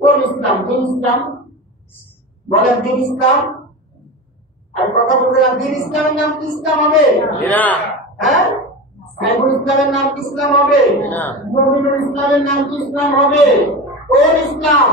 কোন ইসলাম? দিন ইসলাম বলেন, দিন ইসলাম। আর কথা বলছিলাম, দিন ইসলামের নাম কি ইসলাম হবে? হ্যাঁ, সাইফুল ইসলামের নাম কি ইসলাম হবে? মুমিনুল ইসলামের নাম কি ইসলাম হবে? কোন ইসলাম?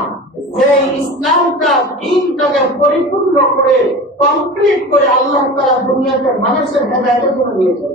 যে ইসলামটা, দিনটাকে পরিপূর্ণ করে কমপ্লিট করে আল্লাহ তাআলা দুনিয়াতে মানুষের হেদায়েতের জন্য দিয়েছেন।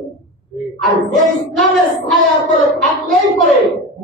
আর যে ইসলামের ছায়া করে থাকলেই পরে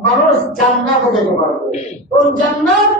মানুষ জান্নাতে যেতে পারবে। ওই জান্নাত,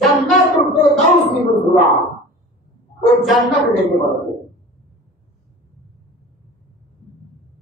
জান্নাতুল ফিরদাউস নিবুল্লাহ, ওই জান্নাতে যেতে পারবে।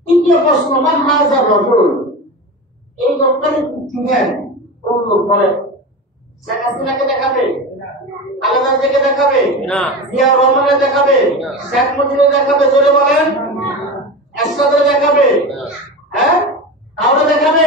তৃতীয় প্রশ্ন, মান হাযা রাজুল, এই লোকটাকে চিনেন? কোন লোক? বলেন, শেখ হাসিনাকে দেখাবে, খালেদা জিয়াকে দেখাবে, জিয়া রহমানকে দেখাবে, শেখ মুজিবকে দেখাবে, জোরে বলেন, এরশাদকে দেখাবে, হ্যাঁ, তাহলে দেখাবে।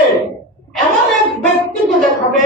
এমন এক ব্যক্তিকে দেখাবে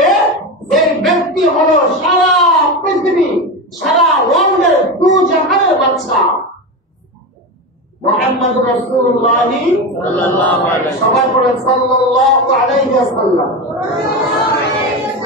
যে ব্যক্তি হলো সারা পৃথিবী, সারা ওয়ার্ল্ডের, দু জাহানের বাদশা মুহাম্মদুর রাসূলুল্লাহ সাল্লাল্লাহু আলাইহি ওয়াসাল্লাম। সবাই বলেন সাল্লাল্লাহু আলাইহি ওয়াসাল্লাম।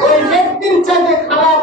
ওই ব্যক্তির চাইতে খারাপ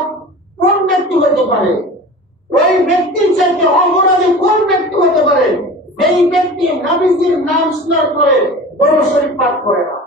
কোন ব্যক্তি হতে পারে? ওই ব্যক্তির চাইতে অপরাধী কোন ব্যক্তি হতে পারে? সেই ব্যক্তি নবীজির নাম শোনার পরে দরুদ শরীফ পাঠ করে না।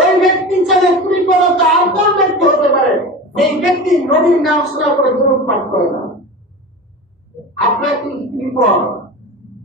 ওই ব্যক্তির চাইতে কৃপণতা আর কোন ব্যক্তি হতে পারে? সেই ব্যক্তি নবীর নাম শোনার পরে দরুদ পাঠ করে না। আপনার কি কৃপণ,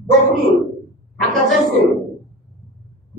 বকরি টাকা চাইছে?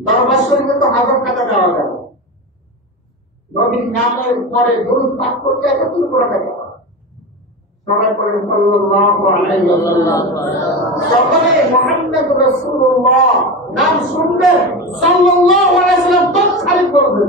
দরবার শরীফে তো 1000 টাকা দেওয়া যায়। নবীর নামের পরে দরুদ পাঠ করতে কত টাকা? সবাই পড়েন সাল্লাল্লাহু আলাইহি ওয়াসাল্লাম। সকলে মুহাম্মদুর রাসূলুল্লাহ নাম শুনলে সাল্লাল্লাহু আলাইহি ওয়াসাল্লাম তৎক্ষণাৎ করবেন।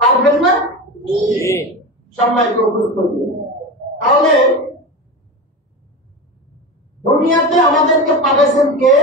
পারবেন না? জি। সম্মানিত উপস্থিতি, তাহলে দুনিয়াতে আমাদেরকে পাঠাইছেন কে?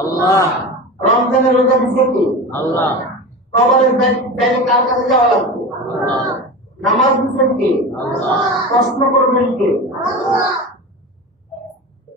আল্লাহ। রমজানের রোজা দিচ্ছে কে? আল্লাহ। কবরের বাইরে কার কাছে যাওয়া লাগবে? আল্লাহ। নামাজ দিচ্ছেন কে? আল্লাহ। প্রশ্ন করবেন কে? আল্লাহ।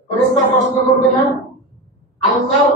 ফেরেশতা প্রশ্ন করবে না? আল্লাহর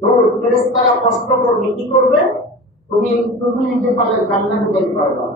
দূত ফেরেশতারা প্রশ্ন করবে, কি করবে? তুমি তুমি নিতে পারলে জান্নাতে যেতে পারবা।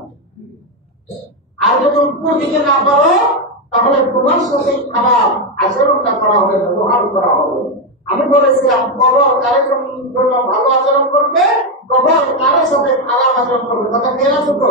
আর যদি উত্তর দিতে না পারো তাহলে তোমার সাথে খারাপ আচরণটা করা হবে, ব্যবহার করা হবে। আমি বলেছিলাম কবর কারোর জন্য ভালো আচরণ করবে, কবর কারোর সাথে খারাপ আচরণ করবে। কথা খেয়াল আছে তো?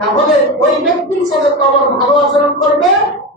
তাহলে ওই ব্যক্তির সাথে কবর ভালো আচরণ করবে,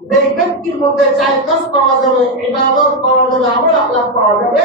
যে ব্যক্তির মধ্যে চাই কাজ পাওয়া যাবে, ইবাদত পাওয়া যাবে, আমল আখলাক পাওয়া যাবে,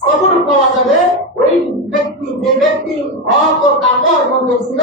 সবর পাওয়া যাবে। ওই ব্যক্তি যে ব্যক্তি হক ও তাকওয়ার মধ্যে ছিল,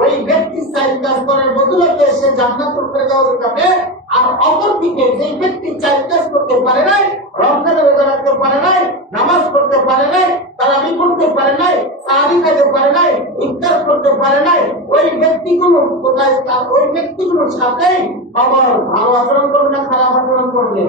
ওই ব্যক্তি চাই কাজ করার বদলে সে জান্নাতুল ফেরদাউস যাবে। আর অপরদিকে যে ব্যক্তি চাই কাজ করতে পারে নাই, রমজানে রোজা রাখতে পারে নাই, নামাজ পড়তে পারে নাই, তারাবি করতে পারে নাই, সাহারি খেতে পারে নাই, ইফতার করতে পারে নাই, ওই ব্যক্তিগুলো কোথায়? ওই ব্যক্তিগুলোর সাথে আবার ভালো আচরণ করবে না খারাপ আচরণ করবে?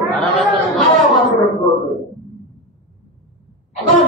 খারাপ আচরণ করবে। এখন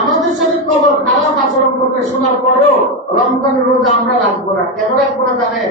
আমাদের সাথে খবর খারাপ আচরণ করতে শোনার পরেও রমজানের রোজা আমরা রাখবো না। কেন রাখবো না জানেন?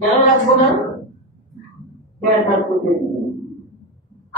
কেন রাখবো না? পেয়াটার প্রতি।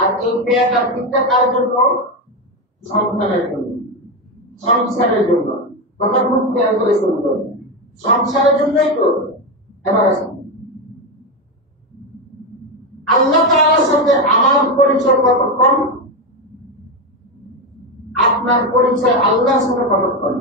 আর এই পেয়াটার দিকটা কার জন্য? সন্তানের জন্য, সংসারের জন্য। কথা খুব খেয়াল করে শুনবেন, সংসারের জন্যই তো। এবার আসুন, আল্লাহ তাআলার সাথে আমার পরিচয় কতক্ষণ? আপনার পরিচয় আল্লাহর সাথে কতক্ষণ?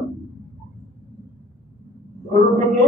শুরু থেকে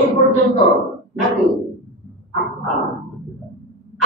এই পর্যন্ত নাকি?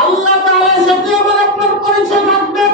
আল্লাহ তাআলার সাথে আবার আপনার পরিচয় থাকবে।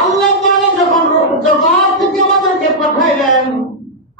আল্লাহ তাআলা যখন জগৎ থেকে আমাদেরকে পাঠাইলেন,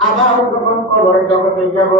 আবার যখন কবরের জগতে যাব,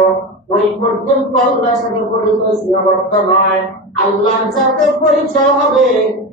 ওই পর্যন্ত আল্লাহর সাথে পরিচয় সীমাবদ্ধ নয়। আল্লাহর সাথে পরিচয় হবে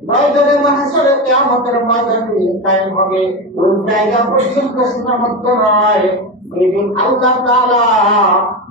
ময়দানে মাহশরে, কিয়ামতের ময়দানে কায়েম হবে। ওই জায়গা পর্যন্ত সীমাবদ্ধ নয়। সেদিন আল্লাহ তাআলা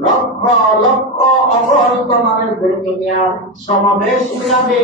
লক্ষ লক্ষ অগণিত মানুষদেরকে নিয়ে সমাবেশ মিলাবে।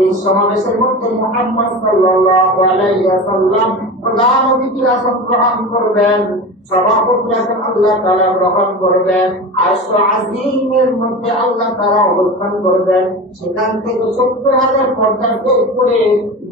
এই সমাবেশের মধ্যে মুহাম্মদ সাল্লাল্লাহু আলাইহি ওয়াসাল্লাম প্রধান অতিথির আসন গ্রহণ করবেন, সভাপতি আসন আল্লাহ তাআলা গ্রহণ করবেন, আরশ আজিমের মধ্যে আল্লাহ তাআলা অবস্থান করবেন। সেখান থেকে ৭০,০০০ পর্দার উপরে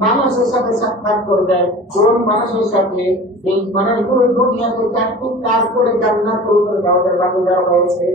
মানুষের সাথে সাক্ষাৎ করবেন। কোন মানুষের সাথে? এই মানুষগুলো দুনিয়াতে চারটি কাজ করে জান্নাতুল ফেরদাউসের বাড়ি দেওয়া হয়েছে।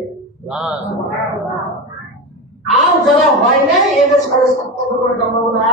আর যারা হয় নাই এদের সাথে সাক্ষাৎ করার সম্ভাবনা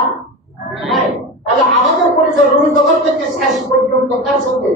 নাই। তাহলে আমাদের পরিচয় রুহ জগৎ থেকে শেষ পর্যন্ত কার সাথে?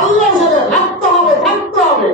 আল্লাহর সাথে রাখতে হবে, থাকতে হবে,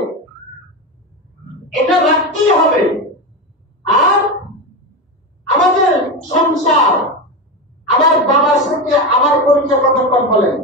এটা রাখতেই হবে। আর আমাদের সংসার, আমার বাবার সাথে আমার পরিচয় কতক্ষণ বলেন?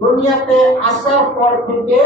দুনিয়াতে আসার পর থেকে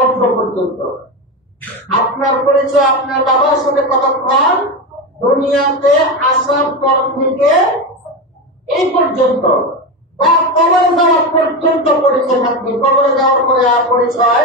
অর্ধ পর্যন্ত। আপনার পরিচয় আপনার বাবার সাথে কতক্ষণ? দুনিয়াতে আসার পর থেকে এই পর্যন্ত, বা কবরে যাওয়ার পর্যন্ত পরিচয় থাকবে। কবরে যাওয়ার পরে আর পরিচয়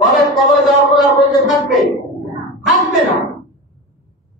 বলেন? কবরে যাওয়ার পরে আর পরিচয় থাকবে? থাকবে না।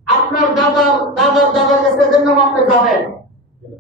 আপনার দাদার দাদার দাদার কাছে এদের নাম আপনি জানেন,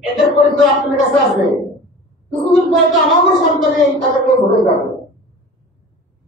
এদের পরিচয় আপনার কাছে আছে। কিছুদিন পরে তো আমারও সন্তানে তাদেরকে ভুলে যাবে।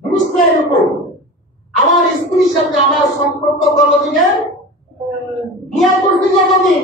জিনিসটা এরকম। আমার স্ত্রীর সাথে আমার সম্পর্ক কতদিনের? বিয়ে করতে কতদিন?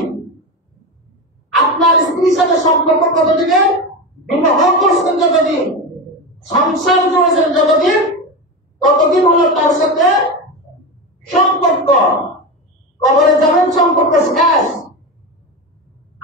আপনার স্ত্রীর সাথে সম্পর্ক কতদিনের? বিবাহ করছেন যতদিন, সংসার করেছেন যতদিন, ততদিন হলো তার সাথে সম্পর্ক। কবরে যাবেন, সম্পর্ক শেষ।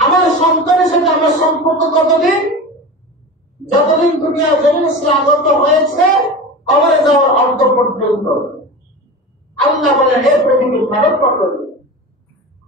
আমার সন্তানের সাথে আমার সম্পর্ক কতদিন? যতদিন দুনিয়া জমিনে সে আগত হয়েছে, কবরে যাওয়ার অর্থ পর্যন্ত। আল্লাহ বলেন, হে পৃথিবীর মানব মণ্ডলী,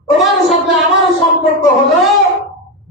তোমার সাথে আমার সম্পর্ক হলো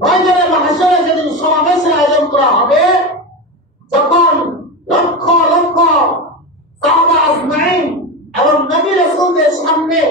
ময়দানে মাহশরে যেদিন সমাবেশের আয়োজন করা হবে, যখন লক্ষ লক্ষ সাহাবা আজমাইন এবং নবী রাসূলদের সামনে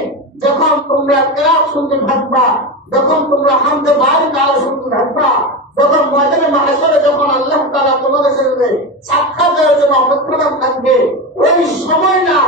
যখন তোমরা কেরাত শুনতে থাকবা, যখন তোমরা হামদে বাড়ি তাআলা শুনতে থাকবা, যখন ময়দানে মাহশরে যখন আল্লাহ তাআলা তোমাদের সাথে সাক্ষাৎ দেওয়ার জন্য অপেক্ষমান থাকবে, ওই সময় না,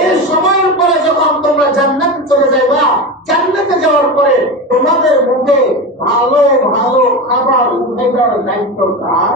এই সময়ের পরে যখন তোমরা জান্নাতে চলে যাইবা, জান্নাতে যাওয়ার পরে তোমাদের মুখে ভালো ভালো খাবার উঠে দেওয়ার দায়িত্ব কার?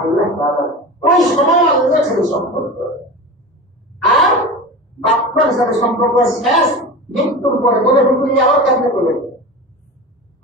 আল্লাহ তাআলা। ওই সময় আল্লাহর সাথে সম্পর্ক। আর বাপ্পার সাথে সম্পর্ক শেষ, মৃত্যুর পরে বলে হুকুরি আবার কাছে বলে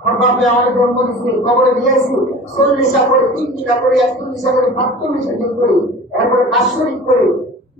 আমার বাপে আমার জন্ম দিচ্ছে, কবরে দিয়েছি, 40টা করে 3টা করে 41টা করে 45টা দিন করি, এরপরে বাৎসরিক করে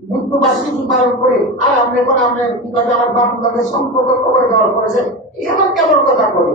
মৃত্যুবার্ষিকী পালন করে, আর আমরা এখন আমরা কি কথা আমার বাপ তাদের সম্পর্ক কবরে দেওয়ার করেছে, এই আমার কেমন কথা করে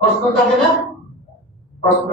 প্রশ্ন থাকে না? প্রশ্ন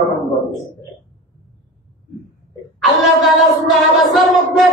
আল্লাহ তাআলা সূরা আবাসার মধ্যে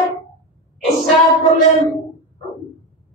ইরশাদ করলেন,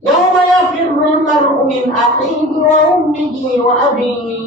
ইয়াওমা ইয়াফিরুল মারউ মিন আখিহি ওয়া উম্মিহি ওয়া আবিহি,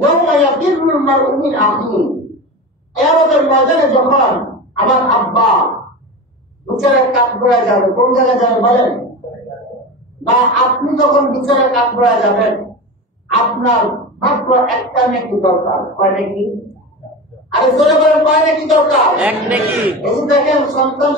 ইয়াওমা ইয়াফিরুল মারউ মিন আখিহি, কিয়ামতের ময়দানে যখন আমার আব্বা বিচারের কাঠগড়ায় যাবে, কোন জায়গায় যাবে বলেন? বা আপনি যখন বিচারের কাঠগড়ায় যাবেন, আপনার মাত্র একটা নেকি দরকার। কয় নেকি? আরে জোরে বলেন, কয় নেকি দরকার? এক নেকি। এই যে দেখেন, সন্তান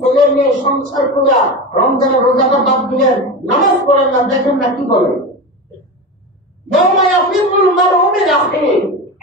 ছেলে মেয়ে সংসার করে রমজানের রোজাটা বাদ দিলেন, নামাজ পড়েন না, দেখেন না কি বলে,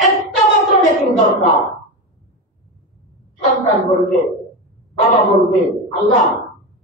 একটা মাত্র নেকি দরকার। সন্তান বলবে, বাবা বলবে, আল্লাহ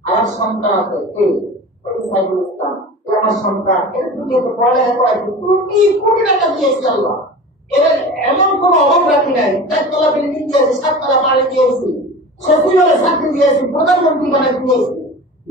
আমার সন্তান আছে, কে? সাইদুল ইসলাম, আমার সন্তান, এর দুনিয়াতে পড়ালেখা করাইছে, কোটি টাকা দিয়েছে আল্লাহ, এর এমন কোন অভাব রাখি নাই, 4 বিল্ডিং দিয়েছি, 7 বাড়ি দিয়েছি, সচিবালয়ে চাকরি দিয়েছি, প্রধানমন্ত্রী বানাই দিয়েছি,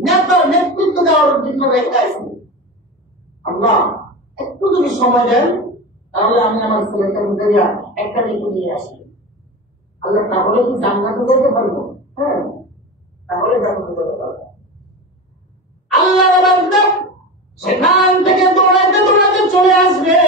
নেতার নেতৃত্ব দেওয়ার জন্য রেখে আছি। আল্লাহ একটু যদি সময় দেন, তাহলে আমি আমার ছেলেকে বুঝাইয়া একটা নীতি নিয়ে আসি। আল্লাহ তাহলে কি জান্নাতে যেতে পারবো? হ্যাঁ, তাহলে জান্নাতে যেতে পারবো। আল্লাহ সেখান থেকে দৌড়াতে দৌড়াতে চলে আসবে,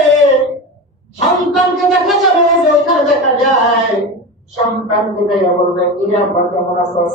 সন্তানকে দেখা যাবে, যে ওখানে দেখা যায়, সন্তানকে দেখা বলবে, ইরে আব্বা কেমন আছিস?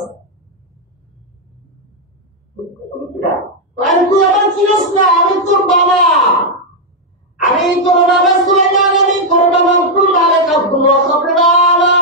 তুই আমার চিনিস না, আমি তোর বাবা, আমি তোর বাবা সুলাইমান, আমি তোর বাবা আব্দুল্লাহ আব্দুল্লাহ খবরের বাবা,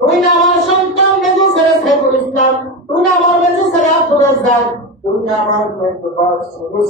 তুই না আমার সন্তান মেজো ছেলে সাইফুল ইসলাম, তুই না আমার মেজো ছেলে আব্দুল রাজ্জাক, তুই না আমার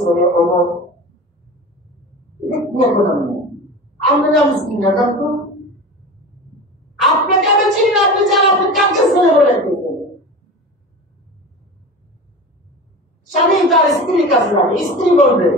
ছেলে অমর। আমরা জানছি না, জানতো আপনাকে আমি চিনি না, আপনি জান আপনি কাকে ছেলে বলে? স্বামী তার স্ত্রীর কাছে যাবে, স্ত্রী বলবে,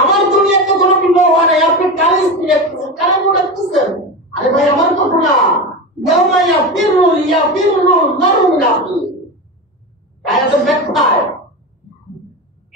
আমার দুনিয়াতে কোনো বিবাহ হয় নাই, আপনি কার স্ত্রী রাখতেছেন, কারা বলে রাখতেছেন? আরে ভাই, আমার কথা না,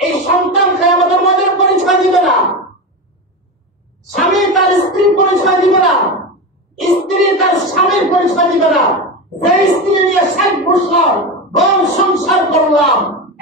এই সন্তান আমাদের মজার পরিচয় দিবে না, স্বামী তার স্ত্রীর পরিচয় দিবে না, স্ত্রী তার স্বামীর পরিচয় দিবে না। যে স্ত্রী নিয়ে 60 বছর বন সংসার করলাম,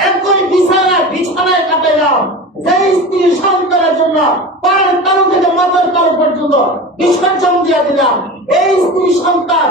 একই বিছানায় কাটাইলাম, যে স্ত্রী সন্তানের জন্য পায়ের তালু থেকে মাথার তালু পর্যন্ত বিসর্জন দিয়ে দিলাম, এই স্ত্রী সন্তান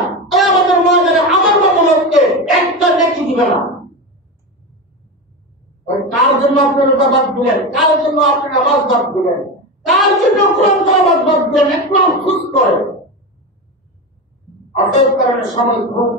আমাদের ময়দানে আমার মতো লোককে একটা নেকি দিবে না। কার জন্য আপনি রোজা বাদ দিলেন? কার জন্য আপনি নামাজ বাদ দিলেন? কার জন্য কোরআন তেলাওয়াত বাদ দিলেন? একটু আফসোস করে। অতএব কারণে সময় খুব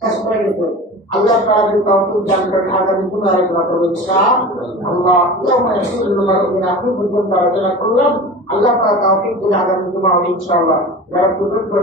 শেষ হয়ে গেছে। আল্লাহ তাআলার তৌফিক দান করেন। আগামী দিনে আলোচনা করব ইনশাআল্লাহ। আলোচনা করলাম, আল্লাহ তাআলা তৌফিক দিলে আগামী দিনে ইনশাআল্লাহ যারা সুযোগ করে